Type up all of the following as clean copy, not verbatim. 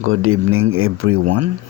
Good evening everyone.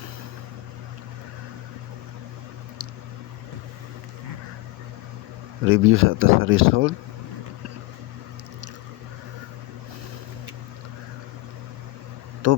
Review sa result.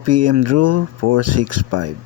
PM draw 465,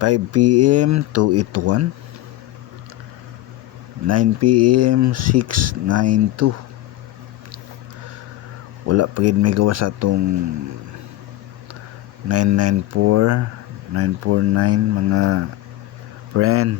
5 PM 281, 9 PM 692. Wala pa gid may gawa sa atong 994, 949 mga friend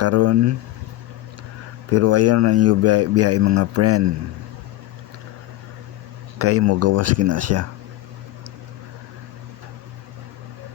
karon, pero ayaw na niyo biyahe mga friend kay mo gawas kina siya.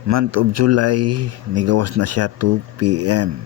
Month of July ni gawas na siya 2 PM.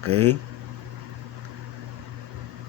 Okay,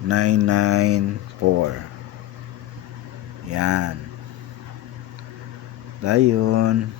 994 yan. Dayon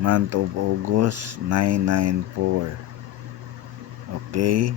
month of August 994. Okay,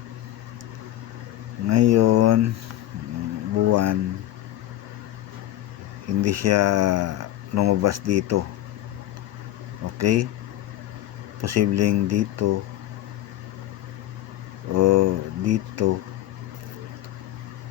ngayon buwan hindi siya lumabas dito. Okay, posibleng dito o dito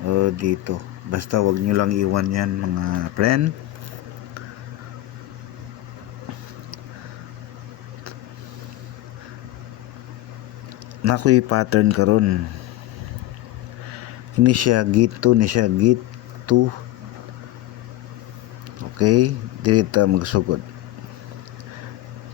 o dito, basta wag nyo lang iwan yan mga friend. Nakoy pattern karon, ini siya gitu, ni siya gitu. Okay, dirita magsugod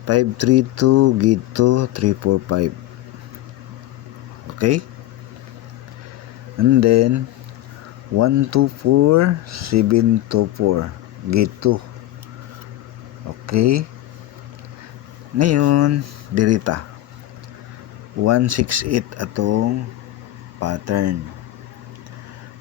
532 gitu 345. Okay, and then 124 724 gitu. Okay, ngayon dirita 168 atong pattern.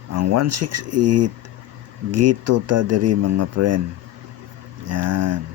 Ang 168 gito ta diri mga friend. Yan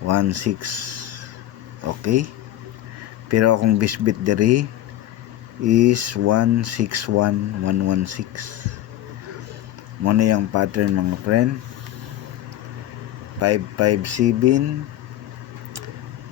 16. Okay, pero akong bisbit diri is 161 116. Mo na yung pattern mga friend. 557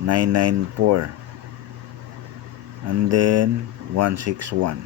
994 and then 161.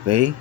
Okay,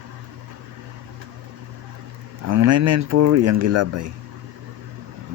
ang 994 yung gilabay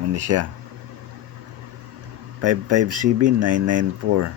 muna siya 557 994.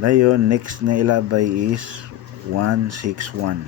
Dayon next na ilabay is 161.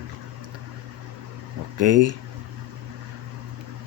Okay,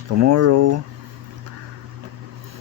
tomorrow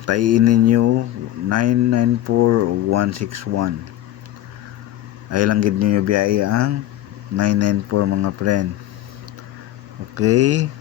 tayin ninyo 994 161. Ay lang gid niyo biyahe ang 994 mga friend. Okay,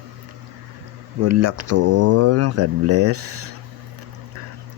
good luck to all. God bless.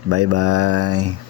Bye bye.